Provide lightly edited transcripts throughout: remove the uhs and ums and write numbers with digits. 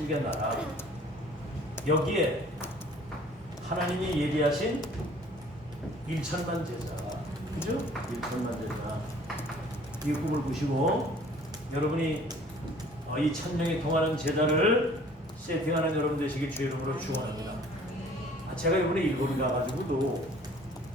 7개 나라 여기에 하나님이 예비하신 1천만 제자, 그죠? 1천만 제자 이 꿈을 꾸시고 여러분이 이 1000명이 통하는 제자를 세팅하는 여러분 되시길 주의 이름으로 축원합니다. 제가 이번에 일본에 가가지고도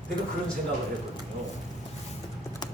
내가 그런 생각을 했거든요.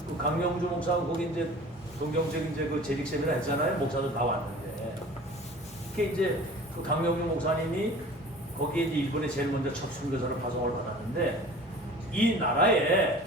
그 강명주 목사가 거기 이제 동경적 이제 그 재직 세미나 했잖아요. 목사들 다 왔는데. 그게 이제 그 강명주 목사님이 거기에 이제 일본에 제일 먼저 첫 선교사로 파송을 받았는데 이 나라에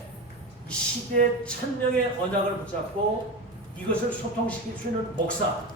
시대 1000명의 언약을 붙잡고 이것을 소통시킬 수 있는 목사,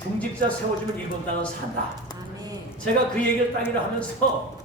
중직자 세워주면 일본 땅은 산다. 아멘. 제가 그 얘기를 땅이라 하면서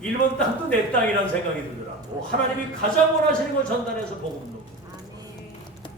일본 땅도 내 땅이라는 생각이 들더라고. 하나님이 가장 원하시는 걸 전달해서 복음 놓고.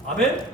아멘. 아멘?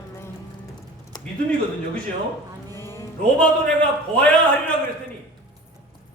믿음이거든요. 그죠? 아멘. 로마도 내가 보아야 하리라 그랬더니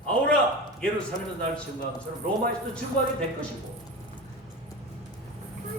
아우라 예루살렘에서 나를 증거한 것처럼 로마에서도 증거하게 될 것이고.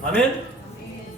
아멘?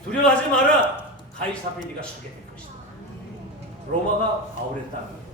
두려워하지 마라. 가이사 앞에 네가 서게 될 것이다. 로마가 바울의 땅이에요.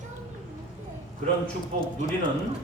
그런 축복 누리는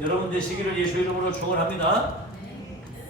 여러분 되시기를 예수 이름으로 축원합니다.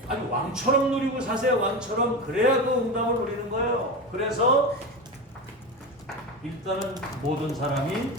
아니 왕처럼 누리고 사세요. 왕처럼. 그래야 그 응답을 누리는 거예요. 그래서 일단은 모든 사람이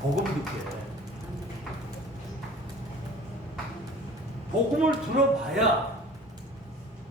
복음 듣게 해. 복음을 들어봐야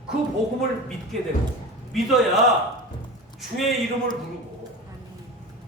그 복음을 믿게 되고 믿어야 주의 이름을 부르고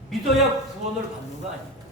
믿어야 구원을 받는 거 아닙니까?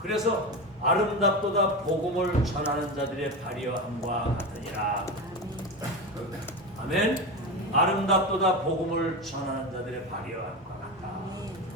그래서 아름답도다 복음을 전하는 자들의 발휘함과 같으니라. 아멘. 아름답도다 복음을 전하는 자들의 발휘함과 같다.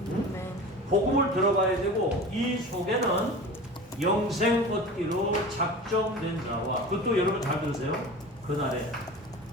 응? 복음을 들어봐야 되고 이 속에는 영생 얻기로 작정된 자와 그것도 여러분 잘 들으세요.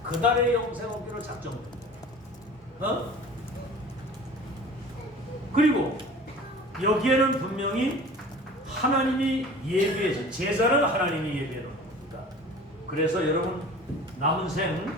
그날의 영생 얻기로 작정된 자. 어? 그리고 여기에는 분명히 하나님이 예비해서 제자는 하나님이 예비해 놓은 겁니다. 그래서 여러분 남은 생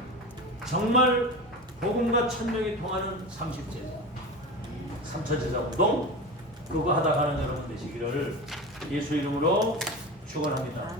정말 복음과 천명이 통하는 30제자 3천제자 운동 그거 하다 가는 여러분 되시기를 예수 이름으로 축원합니다.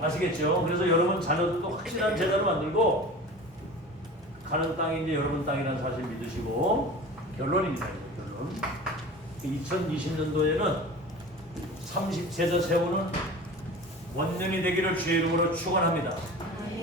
아시겠죠? 그래서 여러분 자녀들도 확실한 제자로 만들고 가는 땅이 이제 여러분 땅이라는 사실 믿으시고 결론입니다. 결론. 2020년도에는 30제자 세우는 원년이 되기를 주의 이름으로 축원합니다.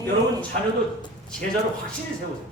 여러분 자녀도 제자로 확실히 세우세요.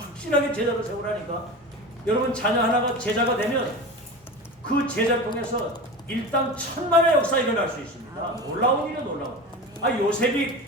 확실하게 제자로 세우라니까. 여러분 자녀 하나가 제자가 되면 그 제자를 통해서 일당 1000만의 역사 일어날 수 있습니다. 놀라운 일이야 놀라운. 요셉이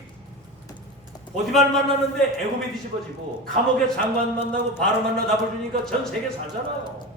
보디발 만났는데 애굽에 뒤집어지고 감옥에 장관 만나고 바로 만나 답을 주니까 전 세계 살잖아요.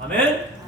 아멘?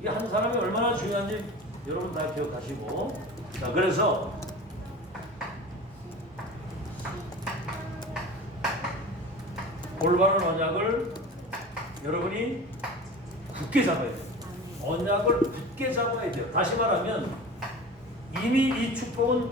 이게 한 사람이 얼마나 중요한지 여러분 다 기억하시고. 자, 그래서 올바른 언약을 여러분이 굳게 잡아야 돼요. 언약을 굳게 잡아야 돼요. 다시 말하면 이미 이 축복은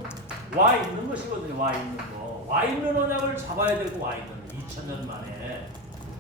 와 있는 것이거든요. 와 있는 거. 와 있는 언약을 잡아야 되고 와 있는 2000년 만에.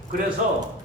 그래서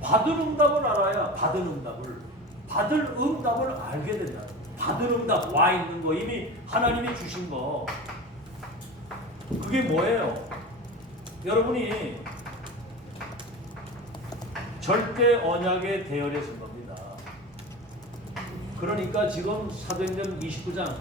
받을 응답을 알아야 받을 응답을 알게 된다. 받을 응답 와 있는 거 이미 하나님이 주신 거. 그게 뭐예요? 여러분이 절대 언약의 대열에 선 겁니다. 그러니까 지금 사도행전 29장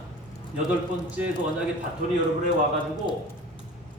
8번째 그 언약의 바톤이 여러분에 와가지고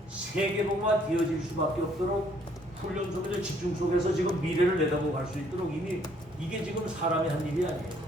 세계복음화 되어질 수밖에 없도록 훈련 속에서 집중 속에서 지금 미래를 내다보고 갈 수 있도록 이미 이게 지금 사람이 한 일이 아니에요.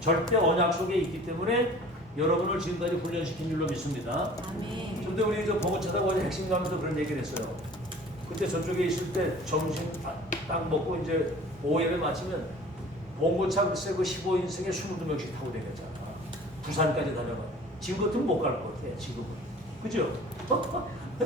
절대 언약 속에 있기 때문에 여러분을 지금까지 훈련시킨 줄로 믿습니다. 그런데 우리 저 봉고차다고 어제 핵심 가면서 그런 얘기를 했어요. 그때 저쪽에 있을 때 점심 딱 먹고 이제 오후에 마치면 봉고차 글쎄 그 15인승에 22명씩 타고 다녔잖아. 부산까지 다녀가. 지금 같으면 못 갈 것 같아. 지금은. 그죠?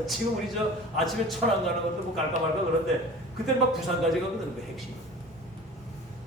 지금 우리 저 아침에 천안 가는 것도 뭐 갈까 말까 그런데 그때는 막 부산까지 가거든. 그 핵심.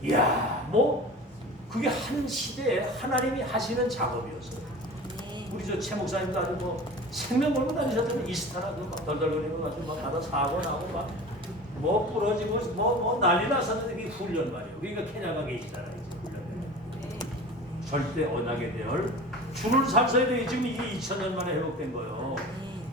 이야 뭐 그게 한 시대에 하나님이 하시는 작업이었어요. 우리 저 최 목사님도 아주 뭐 생명 걸고 다니셨잖아요. 이스타나 그막 덜덜거리고 아주 막 가다 사고 나고 막 뭐 부러지고 뭐 난리 났었는데 그게 훈련 말이에요. 그러니까 케냐가 계시잖아요. 이제 훈련에. 네. 절대 언약의 대열 줄을 살서야 돼. 지금 이게 2000년 만에 회복된 거예요.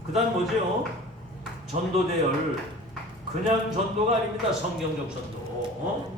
그 다음 뭐죠? 전도 대열. 그냥 전도가 아닙니다. 성경적 전도.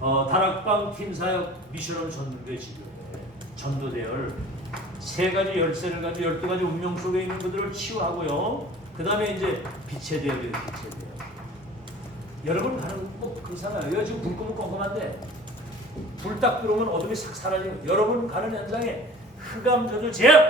다락방 팀사역 미션을 전도에 지도해. 전도 대열. 3가지 열쇠를 가지고 12가지 운명 속에 있는 그들을 치유하고요. 그 다음에 이제 빛의 대열이에요. 빛의 대열. 여러분 가는 꼭 그렇잖아요. 여기 지금 불 끄면 깜깜한데 불 딱 들어오면 어둠이 싹 사라지고 여러분 가는 현장에 흑암 저주 재앙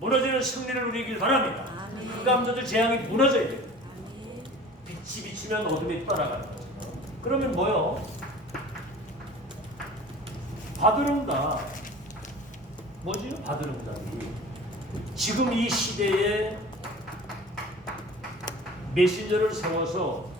무너지는 승리를 누리길 바랍니다. 아멘. 흑암 저주 재앙이 무너져야 돼요. 아멘. 빛이 비치면 어둠이 떠나가는 거죠. 그러면 뭐요? 바드릉다. 뭐지? 바드릉답이 지금 이 시대에 메신저를 세워서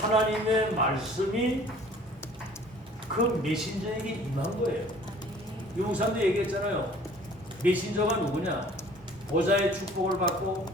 하나님의 말씀이 그 메신저에게 임한 거예요. 용산도 얘기했잖아요. 메신저가 누구냐? 보좌의 축복을 받고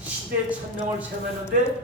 시대 천명을 체험했는데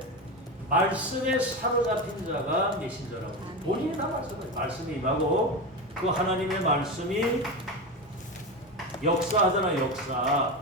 말씀에 사로잡힌 자가 메신저라고. 본인이 다 말씀이 임하고 그 하나님의 말씀이 역사하잖아. 역사.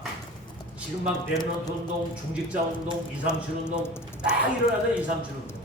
지금 막 랩런트 운동, 중직자 운동, 237 운동 막 일어나잖아. 237 운동.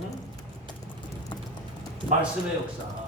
응? 말씀의 역사.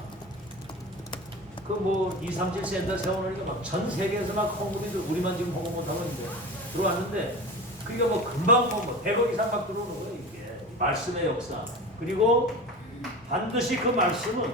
그 뭐 237 센터 세워놓으니까 막 전 세계에서 막 헌금이들 우리만 지금 헌금 못하고 있는데 들어왔는데 그러니까 뭐 금방 뭐 100억 이상 막 들어오는 거예요. 이게 말씀의 역사. 그리고 반드시 그 말씀은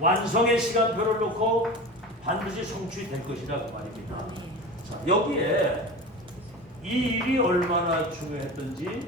완성의 시간표를 놓고 반드시 성취될 것이라 그 말입니다. 자, 여기에 이 일이 얼마나 중요했던지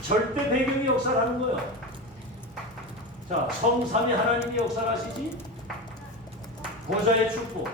절대 배경이 역사를 하는 거예요. 자, 성삼위 하나님이 역사를 하시지 보좌의 축복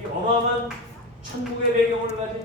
이 어마어마한 천국의 배경을 가진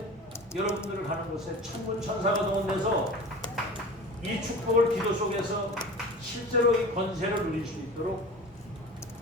여러분들을 가는 곳에 천군 천사가 동원돼서 이 축복을 기도 속에서 실제로 이 권세를 누릴 수 있도록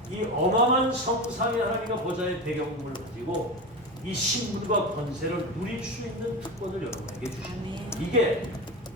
이 어마어마한 성삼위 하나님과 보좌의 배경을 가지고 이 신분과 권세를 누릴 수 있는 특권을 여러분에게 주십니다. 이게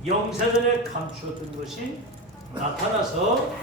영세전에 감추었던 것이 나타나서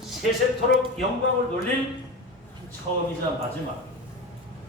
세세토록 영광을 돌릴 처음이자 마지막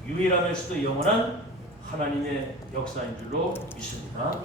유일하면서도 영원한 하나님의 역사인 줄로 믿습니다.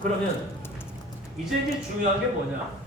그러면 이제 중요한 게 뭐냐?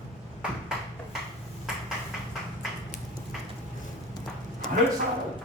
하늘 사람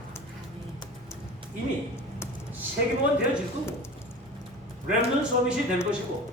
이미 세계보건 되어질 거고 렘넌트 서밋이 될 것이고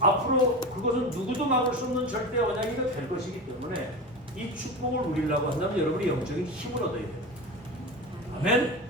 앞으로 그것은 누구도 막을 수 없는 절대 언약이 될 것이기 때문에 이 축복을 누리려고 한다면 여러분이 영적인 힘을 얻어야 돼요. 아멘?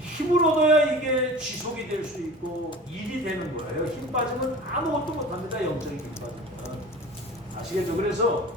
힘을 얻어야 이게 지속이 될 수 있고 일이 되는 거예요. 힘 빠지면 아무것도 못합니다. 영적인 힘 빠지면. 아시겠죠? 그래서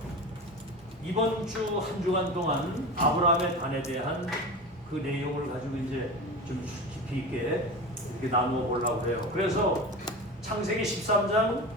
이번 주 한 주간 동안 아브라함의 단에 대한 그 내용을 가지고 이제 좀 깊이 있게 이렇게 나누어 보려고 해요. 그래서 창세기 13장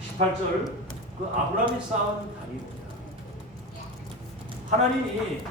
18절 그 아브라함이 쌓은 단이 뭐냐? 하나님이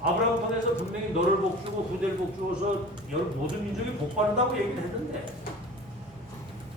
아브라함 통해서 분명히 너를 복주고 후대를 복주어서 모든 민족이 복받는다고 얘기를 했는데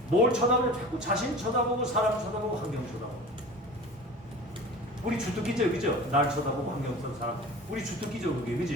뭘 쳐다보고 자꾸 자신 쳐다보고 사람 쳐다보고 환경 쳐다보고 우리 주특기죠, 그죠? 날 쳐다보고 환경 쳐다보고 사람 우리 주특기죠, 그게 그죠?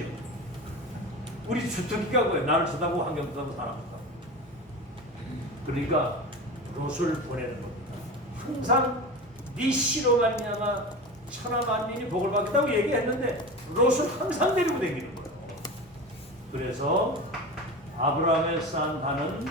우리 주특기가 뭐예요? 나를 쳐다보고 환경 쳐다보고 사람 쳐다보고 그러니까 롯을 보내는 겁니다. 항상 네 시로 갔냐마 천하 만민이 복을 받겠다고 얘기했는데 롯을 항상 데리고 다니는 거예요. 그래서 아브라함의 쌓은 단은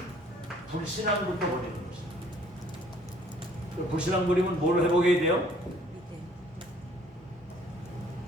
불신앙부터 버리는 것입니다. 불신앙 버리면 뭘 회복해야 돼요?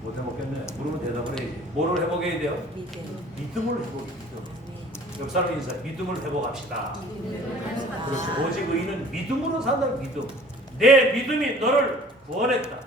못 해먹겠네. 물으면 대답을 해야지. 뭐를 회복해야 돼요? 믿음을 회복해야 돼요. 옆 사람 인사해. 믿음을 회복합시다. 그렇죠. 오직 의인은 믿음으로 산다. 믿음. 내 믿음이 너를 구원했다.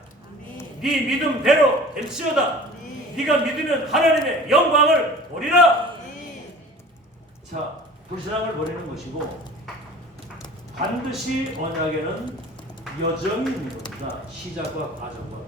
네 믿음대로 될지어다. 네가 믿으면 하나님의 영광을 보리라. 자, 불신앙을 버리는 것이고 반드시 언약에는 여정이 있는 겁니다. 시작과 과정과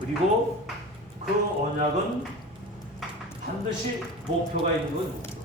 그리고 그 언약은 반드시 목표가 있는 건 목표.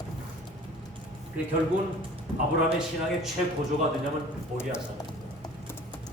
그래 결국은 아브라함의 신앙의 최고조가 되냐면 모리아산입니다.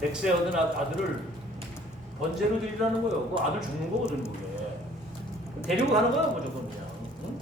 100세 얻은 아들을 번제로 드리라는 거예요. 그 아들 죽는 거거든 그게. 데리고 가는 거야 무조건 그냥. 응?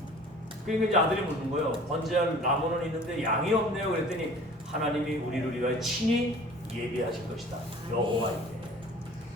그러니까 이제 아들이 묻는 거예요. 번제할 나무는 있는데 양이 없네요. 그랬더니 하나님이 우리를 위하여 친히 예비하실 것이다. 여호와에게.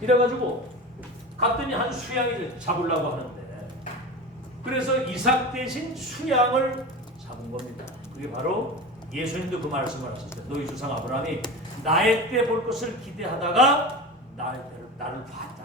이래가지고 갔더니 한 수양이 잡으려고 하는데 그래서 이삭 대신 수양을 잡은 겁니다. 그게 바로 예수님도 그 말씀을 하셨어요. 너희 조상 아브라함이 나의 때 볼 것을 기대하다가 나를 봤다.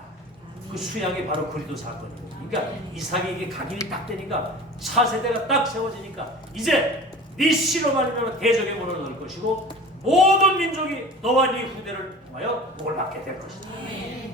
그 수양이 바로 그리도 사건이고. 그러니까 이삭이 이게 각인이 딱 되니까 차세대가 딱 세워지니까 이제 네 씨로 말미암아 대적의 문을 넣을 것이고 모든 민족이 너와 네 후대를 통하여 복을 받게 될 것이다.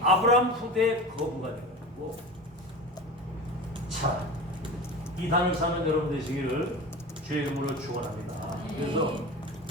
아브라함 후대의 거부가 된 거고. 자, 이 단을 사는 여러분 되시기를 주의 이름으로 축원합니다. 그래서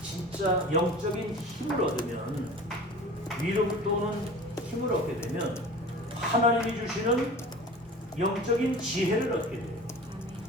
진짜 영적인 힘을 얻으면 위로부터 오는 힘을 얻게 되면 하나님이 주시는 영적인 지혜를 얻게 돼요.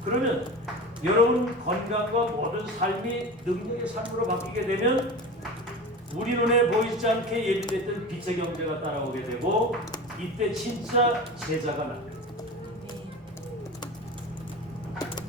그러면 여러분 건강과 모든 삶이 능력의 삶으로 바뀌게 되면 우리 눈에 보이지 않게 예비됐던 빛의 경제가 따라오게 되고 이때 진짜 제자가 나요.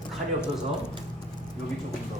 칸이 없어서 여기 조금 더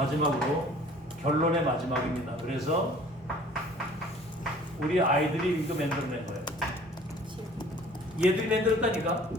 마지막으로 결론의 마지막입니다. 그래서 우리 아이들이 이거 만들어낸 거예요. 얘들이 만들었다니까.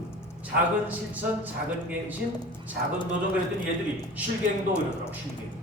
작은 실천, 작은 갱신, 작은 도전 그랬더니 얘들이 실갱도 이러더라고. 실갱도.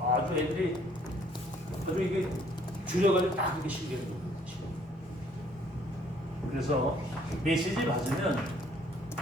아주 애들이 아주 이게 줄여가지고 딱 이렇게 실갱도. 그래서 메시지 받으면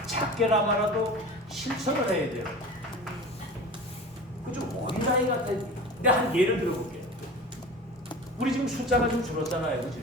작게나마라도 실천을 해야 돼요. 그 좀 어린아이 같아. 내가 한 예를 들어볼게요. 우리 지금 숫자가 좀 줄었잖아요. 그죠?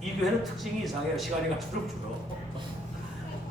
이 교회는 특징이 이상해요. 시간이 갈수록 줄어.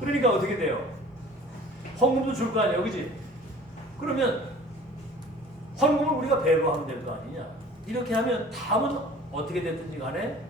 그러니까 어떻게 돼요? 헌금도 줄 거 아니에요. 그지? 그러면 헌금을 우리가 배부하면 될 거 아니냐? 이렇게 하면 다음은 어떻게 됐든지 간에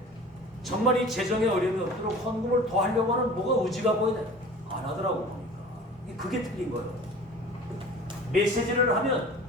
정말 이 재정에 어려움이 없도록 헌금을 더 하려고 하는 뭐가 의지가 보이네. 안 하더라고 보니까. 그게 틀린 거예요. 메시지를 하면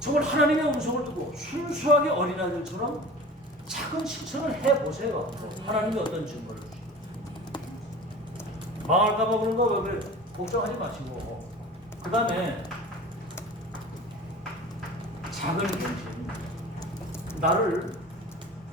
정말 하나님의 음성을 듣고 순수하게 어린아이들처럼 작은 실천을 해보세요. 하나님이 어떤 증거를 주시고 망할까봐 그런 거 왜 그래? 걱정하지 마시고 그 다음에 작은 갱신 나를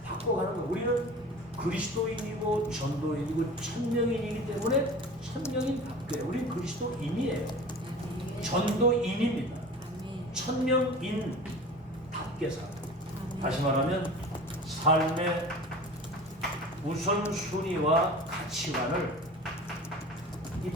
바꿔가는 거. 우리는 그리스도인이고 전도인이고 천명인이기 때문에 천명인답게 우리는 그리스도인이에요. 전도인입니다. 천명인답게 살아요. 다시 말하면 삶의 우선순위와 가치관을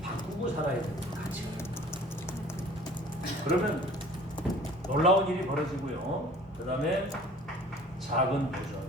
바꾸고 살아야 됩니다. 가치관. 그러면 놀라운 일이 벌어지고요. 그 다음에 작은 도전.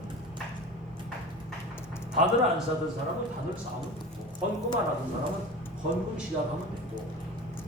다들 안 사던 사람은 다들 싸우면 되고 헌금 안 하던 사람은 헌금 시작하면 되고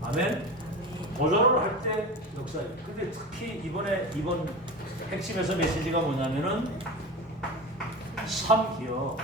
아멘. 도전을 할 때 역사에. 근데 특히 이번 핵심에서 메시지가 뭐냐면은 3기업.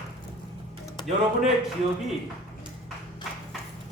여러분의 기업이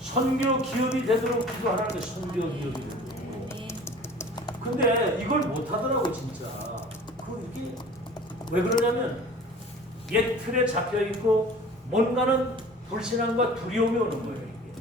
선교 기업이 되도록 기도하라는 게 선교 기업이 되도록. 근데 이걸 못 하더라고 진짜. 이게 왜 그러냐면 옛 틀에 잡혀 있고 뭔가는 불신앙과 두려움이 오는 거예요. 이게.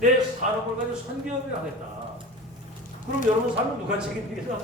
내 산업을 가지고 선교업을 하겠다. 그럼 여러분 삶은 누가 책임지겠어요?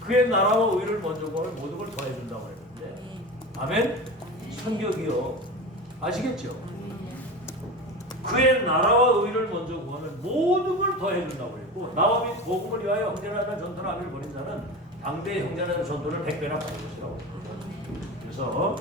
그의 나라와 의를 먼저 구하면 모든 걸 더해준다고 했는데 아멘? 선교기업 아시겠죠? 그의 나라와 의를 먼저 구하면 모든 걸 더해준다고 했고 나와 및 복음을 위하여 형제나라 전투를 하기를 벌인 자는 당대의 형제나라 전투를 100배나 받을 것이라고. 그래서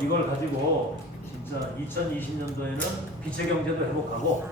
이걸 가지고 진짜 2020년도에는 빛의 경제도 회복하고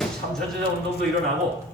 삼천제자 운동도 일어나고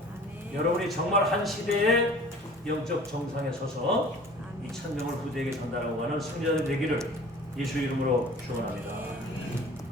여러분이 정말 한 시대의 영적 정상에 서서 이 천명을 후대에게 전달하고 가는 승자들 되기를 예수 이름으로 축원합니다.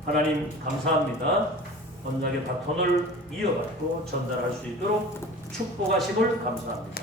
하나님 감사합니다. 언약의 바톤을 이어받고 전달할 수 있도록 축복하심을 감사합니다.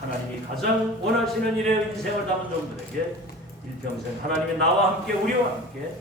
하나님이 가장 원하시는 일에 인생을 담은 종들에게 일평생 하나님이 나와 함께 우리와 함께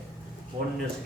원에서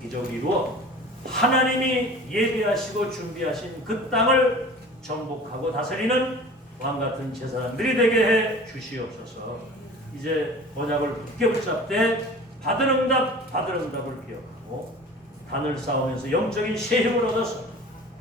기적을 이루어 하나님이 예비하시고 준비하신 그 땅을 정복하고 다스리는 왕 같은 제사장들이 되게 해 주시옵소서. 이제 언약을 굳게 붙잡되 받은 응답을 기억하고 단을 쌓으면서 영적인 새 힘을 얻어서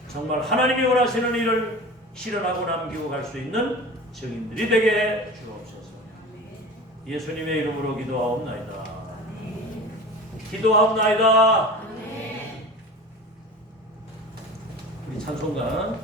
정말 하나님이 원하시는 일을 실현하고 남기고 갈 수 있는 증인들이 되게 해 주옵소서. 예수님의 이름으로 기도하옵나이다. 기도하옵나이다. 우리 찬송가